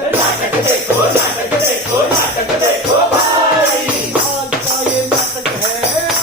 नाटक देखो नाटक देखो नाटक देखो भाई, आज का ये नाटक है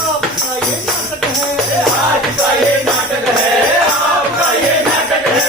आपका ये नाटक है, आज का ये नाटक है आपका ये नाटक है, आज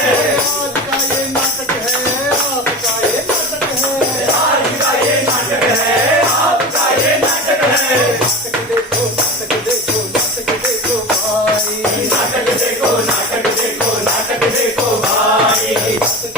का ये नाटक है आपका ये नाटक है, आज का ये नाटक है आपका ये नाटक है। नाटक देखो भाई, नाटक देखो नाटक देखो नाटक देखो भाई, नाटक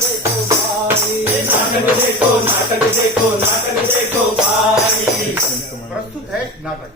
देखो भाई। नाटक देखो नाटक देखो नाटक देखो भाई। प्रस्तुत है नाटक,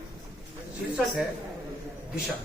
शीर्षक है दिशा।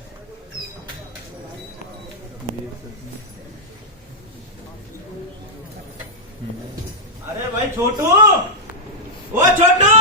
अरे भाई छोटू, वो छोटू,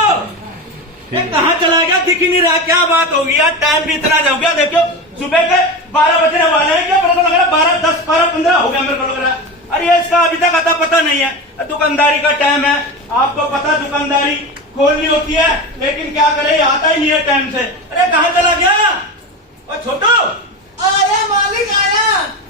ये कहाँ चला गया? दिख ही नहीं रहा। क्या बात होगी यार? टाइम भी इतना हो गया। देखो सुबह के 12 बजने वाले हैं। क्या मेरे को लग रहा है 12, 10, 12, 15 हो गया मेरे को लग रहा है। अरे इसका अभी तक आता पता नहीं है। दुकानदारी का टाइम है, आपको पता दुकानदारी खोलनी होती है, लेकिन क्या करे आता ही नहीं है टाइम से। अरे कहाँ चला गया? ओ छोटू, आया मालिक आया।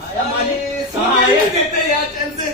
आया मालिक? सुनने कहाँ नहीं आए? देते यार चैन से।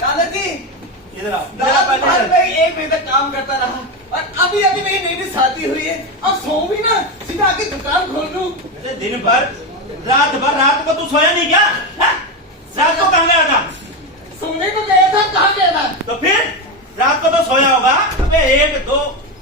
दादा जी, इधर आओ, इधर आओ, रात पहले भर इधर। मैं 1 बजे तक काम करता रहा और अभी अभी मेरी नई शादी हुई है। अब सो भी ना, सीधा आके दुकान खोल लूं। अरे दिन भर रात को तू सोया नहीं क्या? हैं? रात को कहाँ गया था? सोने को गया था, कहाँ गया था? तो फिर रात को तो सोया होगा। अबे 1-2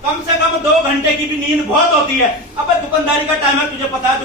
कम से कम 2 घंटे की भी नींद बहुत होती है। अबे दुकानदारी का टाइम है, तुझे पता है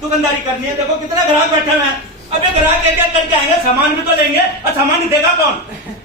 दुकानदारी करनी है। देखो कितने ग्राहक बैठे हुए हैं। अबे ग्राहक क्या करके आएंगे? सामान भी तो लेंगे, और सामान देगा कौन?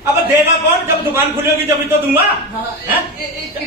अब देगा कौन? जब दुकान खुलेगी जब तो दूंगा। हाँ, हैं? एक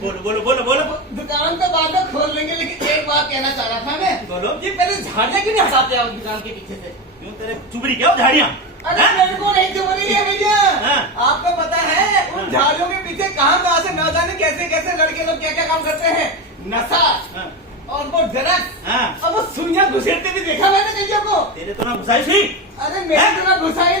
बोलो बोलो बोलो बोलो दुकान तो बाद में खोल लेंगे, लेकिन एक बात कहना चाह रहा था मैं। बोलो। ये पहले झाड़ियाँ क्यों नहीं हटाते आप दुकान के पीछे से? क्यों तेरे चुबड़ी क्या झाड़ियाँ? अरे मेरे को नहीं चुभ रही है भैया। हाँ। आपको पता है उन झाड़ियों के पीछे कहाँ से न जाने कैसे कैसे लड़के लोग क्या क्या काम करते हैं। नशा हाँ। और वो ड्रग्स, हाँ। अब वो सुइयां घुसेड़ते भी देखा मैंने कईयों को। तेरे तो ना घुसाई सी। अरे मेरे तो ना घुसाई,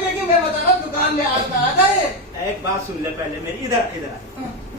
लेकिन मैं बता रहा हूँ दुकान में आता आ जाए। एक बात सुन ले पहले मेरी, इधर इधर।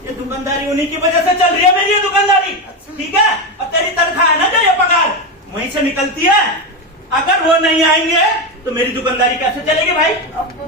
ये दुकानदारी उन्हीं की वजह से चल रही है मेरी ये दुकानदारी, ठीक है? अब तेरी तनख्वाह है ना जो ये पगार वहीं से निकलती है। अगर वो नहीं आएंगे तो मेरी दुकानदारी कैसे चलेगी भाई?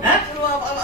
हैं?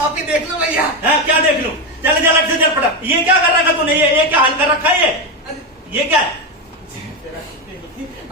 आप ही देख लो भैया। हैं? क्या देख लूं? चल जलक से चल पड़ा। ये क्या कर रखा तूने? ये क्या हाल कर रखा है? ये क्या है?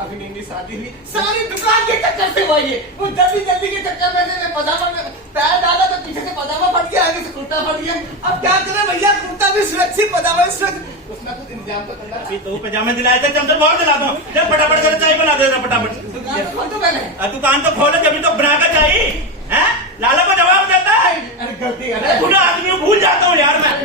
अभी नहीं शादी हुई, सारी दुकान के चक्कर से हुआ ये। वो जल्दी जल्दी के चक्कर में से पजामा में पैर डाला तो पीछे से पजामा फट गया, आगे से कुर्ता फट गया। अब क्या करें भैया? कुर्ता भी सुरक्षित, पजामा भी सुरक्षित, उसका कुछ इंतजाम तो करना। अभी तो पजामे दिलाए थे, चल बहुत दिला दो। जब फटाफट जरा चाय बना दे फटाफट। दुकान तो खोल दो पहले। दुकान तो खोलो जब तो बना कर चाहिए। हैं? लाला को जवाब देता है। अरे गलती कर अरे बुढ़ा आदमी हूँ, भूल जाता हूँ यार मैं।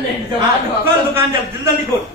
नहीं, जवाब हाँ, दो आप। खोल दुकान जल्दी जल्दी खोल।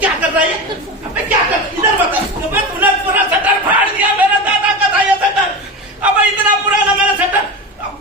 क्या कर रहा है? अबे क्या कर? इधर बता। अबे तूने पूरा शटर फाड़ दिया। मेरा दादा का था ये शटर। अबे इतना पुराना मेरा शटर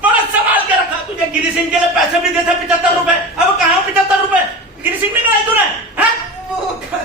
बड़ा संभाल के रखा। तुझे गिरी सिंह के लिए पैसे भी देते 75 रुपए। अब कहाँ 75 रुपए? गिरी सिंह ने कराई तूने? हैं? वो खा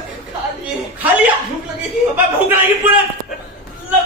लिए। खा लिया? भूख लगी थी। अबे भूख लगी पूरे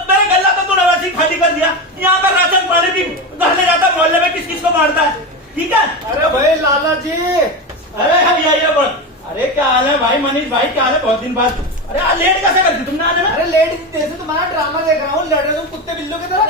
मेरा गला तो तूने वैसे ही खाली कर दिया। यहाँ पर राशन पानी भी घर ले जाता, मोहल्ले में किस किस को मारता है, ठीक है? अरे भाई लाला जी, अरे ये बोल। अरे क्या हाल है भाई? मनीष भाई क्या हाल है? बहुत दिन बाद। अरे आज लेट कैसे कर दी तुमने आज? अरे लेट जैसे तुम्हारा ड्रामा देख रहा हूँ, लड़ रहे हो कुत्ते बिल्लों की तरह।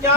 क्या?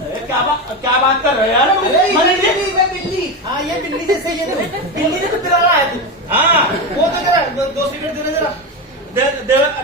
अरे क्या बात कर रहे हो यार? मनीष जी? बिल्ली। हाँ ये बिल्ली जैसे ये देखो, बिल्ली ने कुत्ते रहा है तू। हाँ वो तो जरा 2 सिगरेट देना जरा।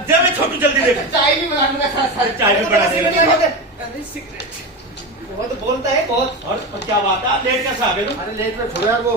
दे मैं छोटू जल्दी दे। चाय भी बना दूंगा साथ। चाय भी बना देगा। अरे सिगरेट वो तो बोलता है बहुत। और क्या बात है? लेट कैसे आ गए तुम? अरे लेट में छोड़ो यार, वो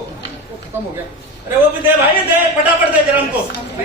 खत्म हो गया। अरे वो भी दे भाई, दे फटाफट दे जरा हमको।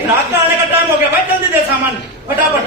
रात का आने का टाइम हो गया भाई, जल्दी दे सामान फटाफट।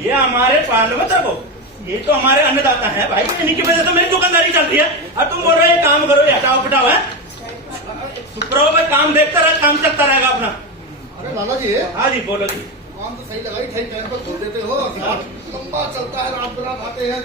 ये हमारे पार्वत को, ये तो हमारे अन्नदाता है भाई, इन्हीं की वजह से मेरी दुकानदारी चल रही है। और तुम बोल रहे हो काम करो, ये हटाओ फटाओ है। सुप्रो भाई काम देखता रहे, काम चलता रहेगा अपना। अरे लाला जी, हाँ जी बोलो जी। काम तो सही लगाई, ठीक टाइम पर खोल देते हो। लंबा चलता है, रात रात आते हैं।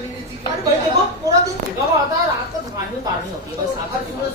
अरे भाई देखो, पूरा दिन थका हुआ आता है, रात को थकान भी उतारनी होती है। बस आकर सुबह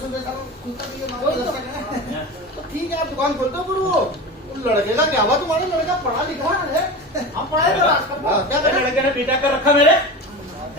तो ठीक है, आप दुकान खोलते हो। पर वो लड़के का क्या हुआ? तुम्हारा लड़का पढ़ा लिखा है? हम पढ़ाई कर लड़के ने पीटा कर रखा मेरे,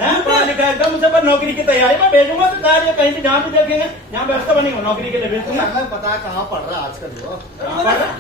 हैं? पढ़ा लिखा है एकदम, मुझे पर नौकरी की तैयारी में भेजूंगा तो कार्य कहीं से जहाँ भी देखेंगे जहाँ व्यवस्था बनी हो नौकरी के लिए भेज दूंगा। हमें पता है कहाँ पढ़ रहा है आजकल वो। कहाँ पढ़ रहा?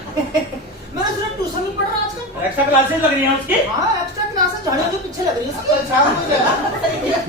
मैंने सुना ट्यूशन में पढ़ रहा आजकल। एक्स्ट्रा क्लासेस लग रही हैं उसकी। हाँ एक्स्ट्रा क्लासेस झाड़ियों के पीछे लग रही है कल शाम को जाए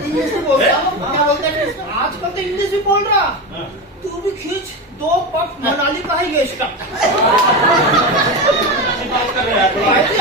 इंग्लिश में बोलता हूँ, क्या बोलते हैं इंग्लिश में? आजकल तो इंग्लिश भी बोल रहा। हाँ। तू भी खींच 2 पफ मनाली का है ये इसका। अच्छी बात कर रहे हैं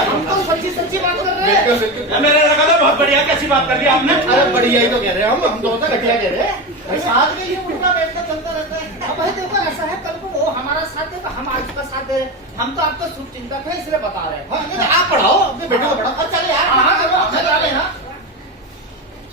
हम तो सच्ची बात कर रहे हैं। बिल्कुल बिल्कुल। मेरा लड़का तो बहुत बढ़िया, कैसी बात कर दी आपने। अरे बढ़िया ही तो कह रहे हैं हम तो घटिया कह रहे हैं। साथ में ये उठना बैठना चलता रहता है। अब भाई देखो ऐसा है, कल को वो हमारा साथ देगा, हम आज का साथ दे रहे हैं। हम तो आपको शुभ चिंतक है इसलिए बता रहे हैं। हाँ, नहीं, आप पढ़ाओ अपने बेटे को पढ़ाओ। अच्छा चले यार, हाँ चलो हमें डाले ना।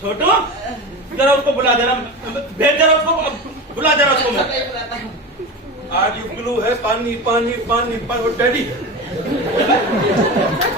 छोटू जरा उसको बुला जरा, भेज जरा उसको, बुला जरा उसको। मैं आज ये ब्लू है, पानी पानी पानी पानी। डैडी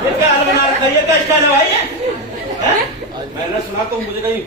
ये क्या हाल बना रखा है, ये क्या स्टाइल है भाई ये? हैं? मैंने सुना तो मुझे कहीं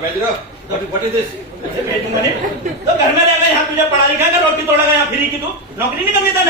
भेज रहा कभी बटे देश। ऐसे भेजूंगा नहीं तो घर में रहेगा, यहाँ तुझे पढ़ा लिखा है, रोटी तोड़ेगा यहाँ फ्री की, तू नौकरी नहीं करनी था।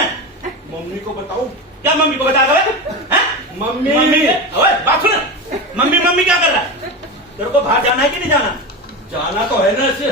मम्मी को बताऊं? क्या मम्मी को बता दो? मम्मी मम्मी ओए बात सुन, मम्मी क्या कर रहा है? तेरे को बाहर जाना है कि नहीं जाना? जाना तो है ना, ऐसे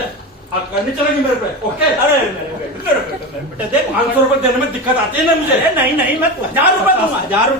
अब करनी चलेगी मेरे पे। ओके, अरे मेरे बेटे देख 500 रुपए देने में दिक्कत आती है ना मुझे। अरे नहीं मैं 1000 रुपए दूंगा, 1000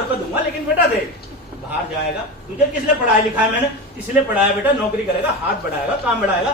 रुपए दूंगा। लेकिन बेटा देख, बाहर जाएगा, तुझे किस लिए पढ़ाया लिखा है मैंने? इसलिए पढ़ाया बेटा, नौकरी करेगा, हाथ बढ़ाएगा, काम बढ़ाएगा।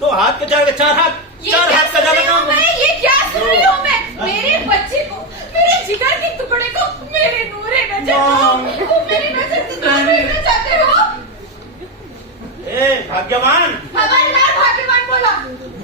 तो हाथ के जाएगा, 4 हाथ का ज्यादा काम। ये क्या सुन रही हूँ मैं? मेरे बच्चे को, मेरे जिगर के टुकड़े को, मेरे नूरे नजर को, मेरी नजर से दूर रहना चाहते हो? ए भाग्यवान, खबरदार भाग्यवान बोला।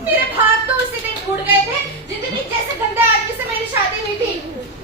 मेरे भाग तो उसी दिन फूट गए थे जिस दिन जैसे गंदे आदमी से मेरी शादी हुई थी।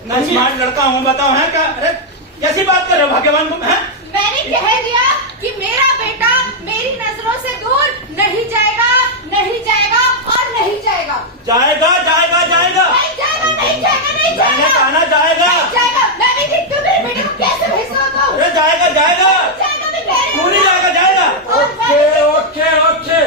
मैं स्मार्ट लड़का हूँ, बताओ है क्या? अरे कैसी बात कर रहे हो भाग्यवान तुम? है मैंने कह दिया कि मेरा बेटा मेरी नजरों से दूर नहीं जाएगा, नहीं जाएगा और नहीं जाएगा। जाएगा जाएगा जाएगा नहीं जाएगा, नहीं जाएगा, नहीं मैंने जाएगा, कहना जाएगा। नहीं जाएगा। मैं भी देखती हूँ मेरे बेटे को कैसे भेजता होगा। अरे जाएगा जाएगा, जाएगा भी कह रही क्यों हूँ। नहीं जाएगा? जाएगा ओके ओके ओके,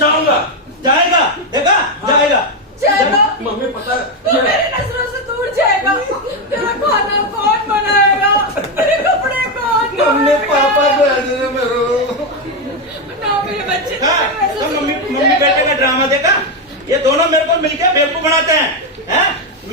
जाऊंगा। जाएगा, देखा जाएगा। जाएगा। मम्मी पता तू है मेरी नजरों से दूर जाएगा। तेरा खाना कौन बनाएगा? तेरे कपड़े कौन मम्मी धोएगा? पापा को मेरे ना मेरे बच्चे को हाँ, मैं तो ऐसे मम्मी दूर बेटे जाएगा। का ड्रामा देखा? ये दोनों मेरे को मिलकर बेवकूफ बनाते हैं।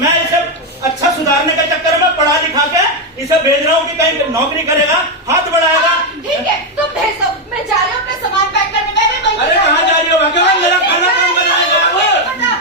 मैं इसे अच्छा सुधारने के चक्कर में पढ़ा लिखा के इसे भेज रहा हूँ कि कहीं नौकरी करेगा, हाथ बढ़ाएगा। ठीक है, तुम भेज दो। मैं जा रही हूँ अपने सामान पैक करने। मैं भी वहीं अरे जा कहाँ रही जा रही हो भगवान? मेरा खाना कौन बनाएगा?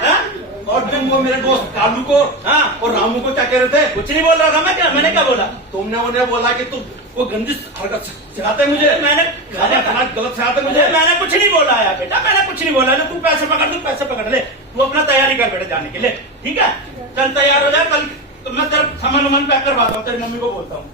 हैं? और तुम वो मेरे दोस्त कालू को हाँ, और रामू को क्या कह रहे थे? कुछ नहीं बोल रहा था मैं। क्या मैंने क्या बोला? तुमने उन्हें बोला कि तुम वो गंदी हरकत सिखाते मुझे, मैंने खाना गलत सिखाते मुझे। मैंने कुछ नहीं बोला है बेटा, मैंने कुछ नहीं बोला। तू पैसे पकड़, तू पैसे पकड़ ले, तू अपना तैयारी कर बेटा जाने के लिए। ठीक है, कल तैयार हो जाए, कल तो मैं तेरा सामान वामान पैक करवाता हूँ, तेरी मम्मी को बोलता हूँ।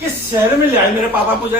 किस शहर में ले आए मेरे पापा मुझे?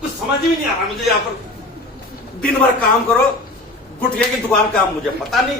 कुछ समझ ही नहीं आ रहा मुझे। यहाँ पर दिन भर काम करो, गुटखे की दुकान काम मुझे पता नहीं,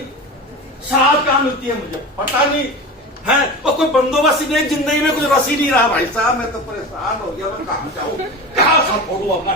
शराब कहाँ मिलती है मुझे पता नहीं है, और कोई बंदोबस्त ही नहीं, जिंदगी में कुछ रस ही नहीं रहा भाई साहब। मैं तो परेशान हो गया, मैं कहाँ जाऊँ, कहाँ सा फोड़ू अपना?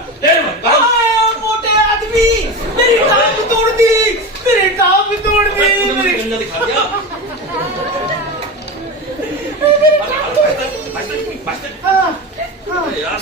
मोटे आदमी, मेरी टांग भी तोड़ दी, मेरी टांग भी तोड़ दी, मेरी गंजा दिखा दिया। यार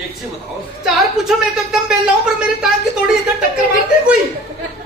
एक चीज बताओ, 4 पूछो। मैं तो एकदम बेल रहा हूँ पर मेरी टांग की तोड़ी, इधर टक्कर मारते हैं कोई।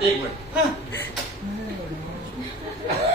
1 मिनट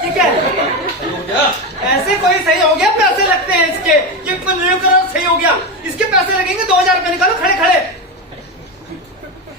ठीक है, हो गया। ऐसे कोई सही हो गया, पैसे लगते हैं इसके। ये करो सही हो गया, इसके पैसे लगेंगे। 2000 रुपए निकालो खड़े खड़े।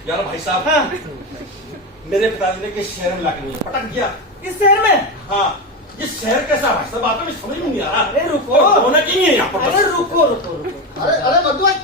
यार भाई साहब, हाँ, मेरे पिताजी ने किस शहर में लाके मुझे पटक दिया। इस शहर में? हाँ, ये शहर कैसा भाई साहब, बात में समझ में नहीं आ रहा। अरे रुको, होना की है यहाँ पर? अरे रुको रुको रुको। अरे मधु भाई,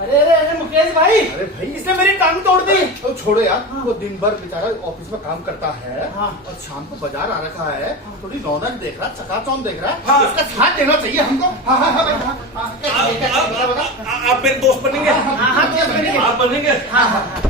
अरे मुकेश भाई, अरे भाई, इसने मेरी टांग तोड़ दी। तो छोड़ो यार, वो दिन भर बेचारा ऑफिस में काम करता है। हाँ। और शाम को बाजार आ रखा है, थोड़ी रौनक देख रहा, चकाचौंध देख रहा है। हाँ। उसका साथ देना चाहिए हमको। हाँ हाँ हाँ भाई, हाँ, हाँ, कैसे बता? आप मेरे दोस्त बनेंगे? हाँ दोस्त बनेंगे। आप बनेंगे? हाँ हाँ हाँ।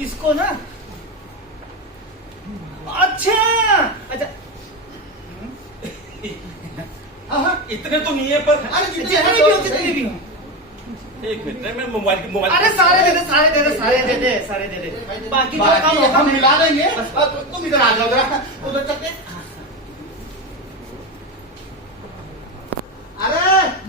इसको ना, अच्छा हाँ हाँ, इतने तो नहीं है पर अरे जितने भी हो, जितने भी हो। 1 मिनट मैं मोबाइल अरे सारे दे दे, सारे दे दे, सारे दे दे, सारे दे दे। बाकी जो काम बाकी होगा हम मैं- मिला देंगे। तुम इधर आ जाओ जरा, उधर चलते।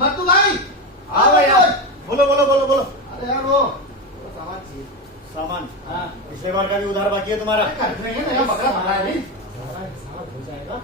मत्तू भाई। हाँ भैया, बोलो बोलो बोलो बोलो। अरे यार वो सामान चाहिए। सामान? हाँ, पिछले बार का भी उधार बाकी है तुम्हारा? कर देंगे, मेरा बकरा भरा है नहीं। हो जाएगा।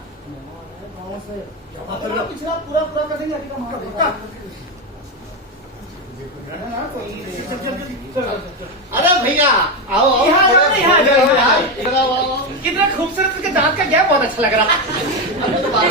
गाँव से जमा कर लो। पिछला पूरा पूरा कर देंगे, अभी का माल पक्का। अरे भैया आओ आओ, यहाँ आओ, यहाँ आ जाओ, यहाँ आओ। इधर आओ, आओ, आओ। कितना खूबसूरत के दांत का गैप बहुत अच्छा लग रहा अरे तो बात है।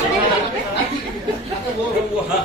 वो हाँ,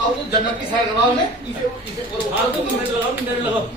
आओ तो जन्नत की सैर करवाओ ने। इसे हाँ तो मेरे लगाओ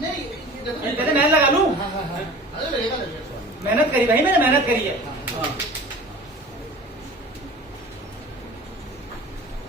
नहीं पहले मैं लगा लूं। अरे लगेगा लगेगा। मेहनत करी भाई, मैंने मेहनत करी है।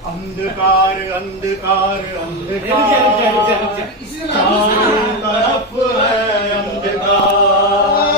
अंधकार अंधकार रुक जा, रुक जा, रुक जा, रुक जा। इसी ने चारों तरफ है अंधकार,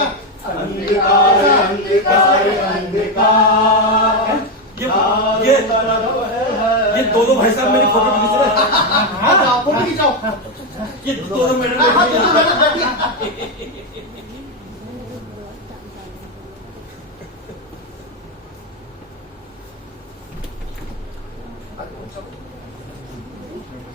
अंधकार अंधकार अंधकार। ये दो भाई साहब मेरी फोटो खींच रहे हैं। हाँ फोटो खींचाओ। ये दो मेरे हाँ बैठिए।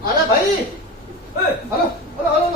अरे भाई हेलो हेलो हेलो हेलो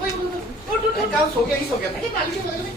भाई उठ क्या सो गया ही सो गया था नाली के बगल में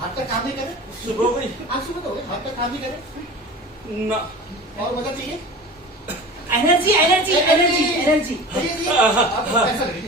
हाथ का काम नहीं करे सुबह हो गई आज सुबह तो हो गया हाथ का काम नहीं करे ना और मजा चाहिए एनर्जी एनर्जी एनर्जी एनर्जी। भैया जी आपको पैसा नहीं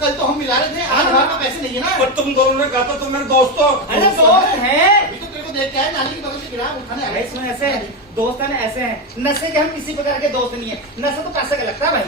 कल तो हम मिला रहे थे आज हमारे पास पैसे नहीं है ना पर तुम दोनों ने कहा था तुम मेरे दोस्त हो। अरे दोस्त है। अभी तो तेरे को देख के आए नाली की बगल से गिरा उठाने अरे आए इसमें ऐसे है, दोस्त है ना ऐसे हैं। नशे के हम किसी प्रकार के दोस्त नहीं है। नशा तो पैसे का लगता है भाई।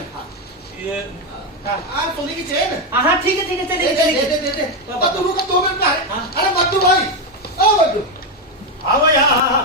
ये आज सोने की चेन हाँ ठीक है ठीक है, चलिए दे चलिए। दे दे मत्तू रुको 2 मिनट में हाँ। अरे मत्तू भाई ओ मत्तू हाँ भाई हाँ हाँ हाँ।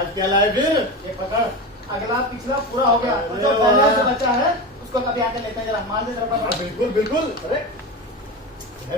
आज क्या लाए फिर? ये पकड़। अगला पिछला पूरा हो गया। और जो पहले से बचा है उसको कभी आके लेते हैं, जरा मान दे जरा। हाँ, बिल्कुल बिल्कुल। अरे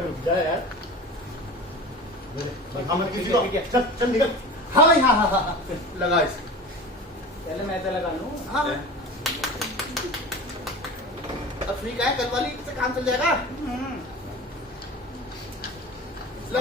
रुक जा यार। हाँ मत किसी को। चल चल निकल। हाँ भाई हाँ हाँ हाँ लगा इसे पहले मैं ऐसे लगा लूं। हाँ अब फ्री का है कल वाली से काम चल जाएगा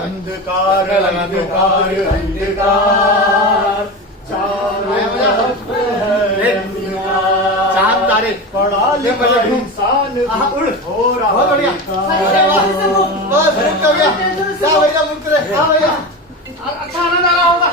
अंधकार अंधकार अंधकार चारों तरफ है अंधकार। चांद तारे पढ़ा लिखा इंसान हाँ, उड़। हो रहा बहुत बढ़िया अरे वाह बस रुक हो गया जा भैया मुक्त रहे हाँ भैया अच्छा आनंद आ रहा होगा।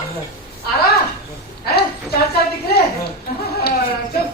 आ रहा है? चार चार दिख रहे हैं। चुप।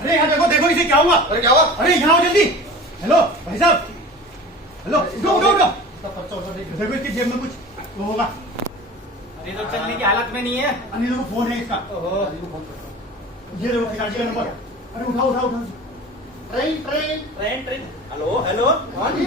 अरे यहाँ देखो देखो इसे क्या हुआ? अरे क्या हुआ अरे यहाँ आओ जल्दी। हेलो भाई साहब। हेलो उठो उठो उठो। देखो इसकी जेब में कुछ वो होगा। अरे तो चलने की हालत में नहीं है। अनिल को फोन है इसका। ये देखो खिलाड़ी का नंबर। अरे उठाओ उठाओ उठाओ। Train train train train. Hello hello, हाँ जी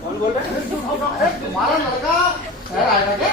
कौन बोल रहे हैं? अरे तुम्हारा लड़का शहर आया था क्या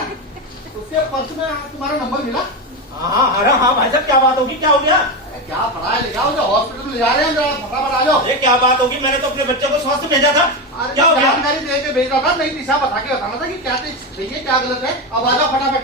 उसके पर्स में तुम्हारा नंबर मिला हाँ अरे हाँ भाई साहब, क्या बात होगी? क्या हो गया? अरे क्या पढ़ा है ले जाओ जो हॉस्पिटल में ले जा रहे हैं जरा फटाफट आ जाओ अरे क्या बात होगी? मैंने तो अपने बच्चे को स्वास्थ्य भेजा था। अरे क्या हो गया? जानकारी दे के भेज रहा था नई दिशा बता के बताना था कि क्या सही है क्या गलत है अब आ जाओ फटाफट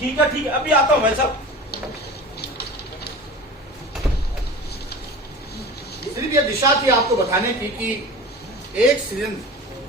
ठीक है अभी आता हूँ भाई साहब। सिर्फ ये दिशा थी आपको बताने की कि एक सिरिंज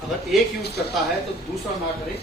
अगर एक यूज करता है तो दूसरा ना करे।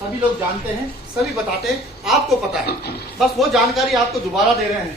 सभी लोग जानते हैं सभी बताते हैं आपको पता है बस वो जानकारी आपको दोबारा दे रहे हैं।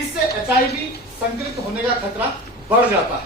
इससे HIV संक्रमित होने का खतरा बढ़ जाता है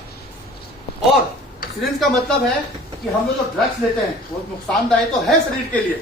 और सिरिंज का मतलब है कि हम लोग जो ड्रग्स लेते हैं वो नुकसानदायक तो है शरीर के लिए,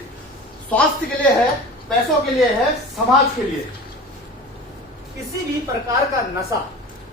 स्वास्थ्य के लिए है, पैसों के लिए है, समाज के लिए। किसी भी प्रकार का नशा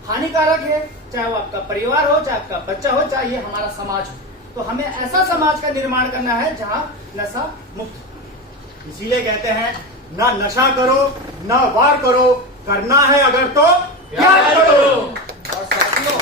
हानिकारक है, चाहे वो आपका परिवार हो, चाहे आपका बच्चा हो, चाहे ये हमारा समाज हो। तो हमें ऐसा समाज का निर्माण करना है जहां नशा मुक्त। इसीलिए कहते हैं ना नशा करो ना वार करो, करना है अगर तो प्यार करो। और साथियों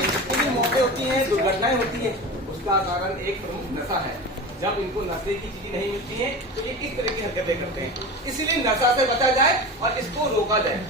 जितनी मौतें होती हैं, दुर्घटनाएं होती हैं, उसका कारण एक प्रमुख नशा है। जब इनको नशे की चीजें नहीं मिलती हैं तो ये किस तरह की हरकतें करते हैं। इसीलिए नशा से बचा जाए और इसको रोका जाए।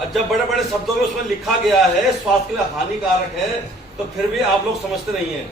और जब बड़े बड़े शब्दों में उसमें लिखा गया है स्वास्थ्य के लिए हानिकारक है तो फिर भी आप लोग समझते नहीं है।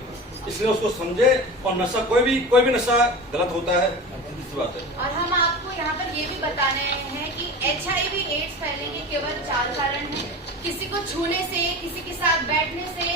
इसलिए उसको समझे। और नशा कोई भी नशा गलत होता है, दूसरी बात है। और हम आपको यहाँ पर ये भी बताने आए हैं कि HIV एड्स फैलने के केवल 4 कारण हैं। किसी को छूने से, किसी के साथ बैठने से,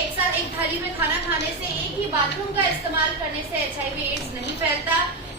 एक साथ एक थाली में खाना खाने से, एक ही बाथरूम का इस्तेमाल करने से HIV एड्स नहीं फैलता।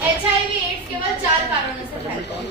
HIV एड्स केवल 4 कारणों से फैलता है।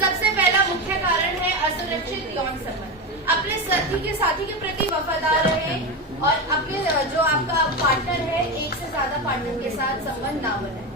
सबसे पहला मुख्य कारण है असुरक्षित यौन संबंध। अपने साथी के प्रति वफादार रहे और अपने जो आपका पार्टनर है, एक से ज्यादा पार्टनर के साथ संबंध ना बनाए।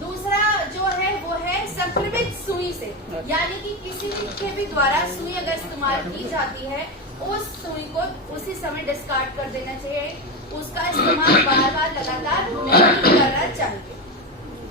दूसरा जो है वो है संक्रमित सुई से, यानी कि किसी के भी द्वारा सुई अगर इस्तेमाल की जाती है, उस सुई को उसी समय डिस्कार्ड कर देना चाहिए। उसका इस्तेमाल बार-बार लगातार नहीं करना चाहिए।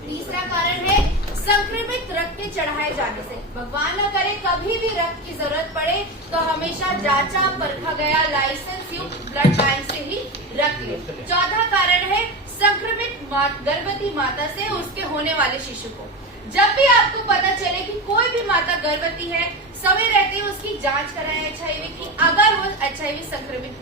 तीसरा कारण है संक्रमित रक्त के चढ़ाए जाने से। भगवान न करे कभी भी रक्त की जरूरत पड़े तो हमेशा जांचा परखा गया लाइसेंस युक्त ब्लड बैंक से ही रक्त ले। चौथा कारण है संक्रमित गर्भवती माता से उसके होने वाले शिशु को। जब भी आपको पता चले कि कोई भी माता गर्भवती है, समय रहते ही उसकी जांच कराएं HIV की। अगर वो HIV संक्रमित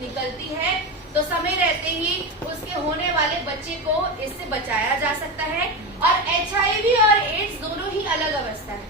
निकलती है तो समय रहते ही उसके होने वाले बच्चे को इससे बचाया जा सकता है। और HIV और एड्स दोनों ही अलग अवस्था है।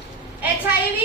HIV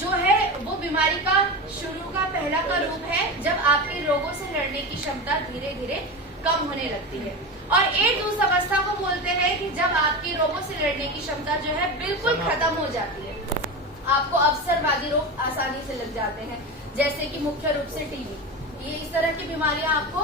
जो है वो बीमारी का शुरू का पहला का रूप है, जब आपके रोगों से लड़ने की क्षमता धीरे धीरे कम होने लगती है। और एड्स उस अवस्था को बोलते हैं कि जब आपके रोगों से लड़ने की क्षमता जो है बिल्कुल खत्म हो जाती है। आपको अवसरवादी रोग आसानी से लग जाते हैं, जैसे कि मुख्य रूप से टीबी। ये इस तरह की बीमारियां आपको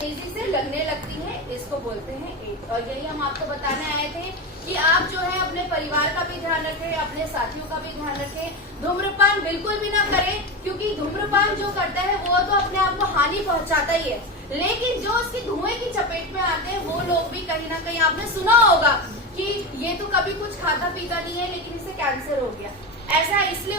तेजी से लगने लगती है, इसको बोलते हैं एड्स। और यही हम आपको बताने आए थे कि आप जो है अपने परिवार का भी ध्यान रखें, अपने साथियों का भी ध्यान रखें। धूम्रपान बिल्कुल भी ना करें, क्योंकि धूम्रपान जो करता है वो तो अपने आप को हानि पहुंचाता ही है, लेकिन जो उसकी धुएं की चपेट में आते हैं वो लोग भी कहीं ना कहीं आपने सुना होगा कि ये तो कभी कुछ खाता पीता नहीं है लेकिन इसे कैंसर हो गया। ऐसा इसलिए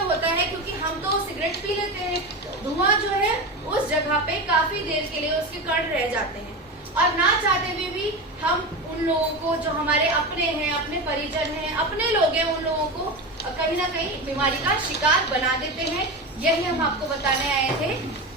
होता है क्योंकि हम तो सिगरेट पी लेते हैं, धुआं जो है उस जगह पे काफी देर के लिए उसके कण रह जाते हैं, और ना चाहते हुए भी हम उन लोगों को जो हमारे अपने हैं, अपने परिजन हैं, अपने लोग हैं, उन लोगों को कहीं ना कहीं बीमारी का शिकार बना देते हैं। यही हम आपको बताने आए थे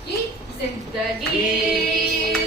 कि जिंदगी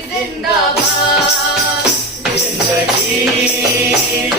जिंदाबाद, जिंदगी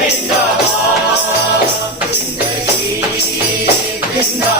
जिंदाबाद, जिंदगी जिंदाबाद।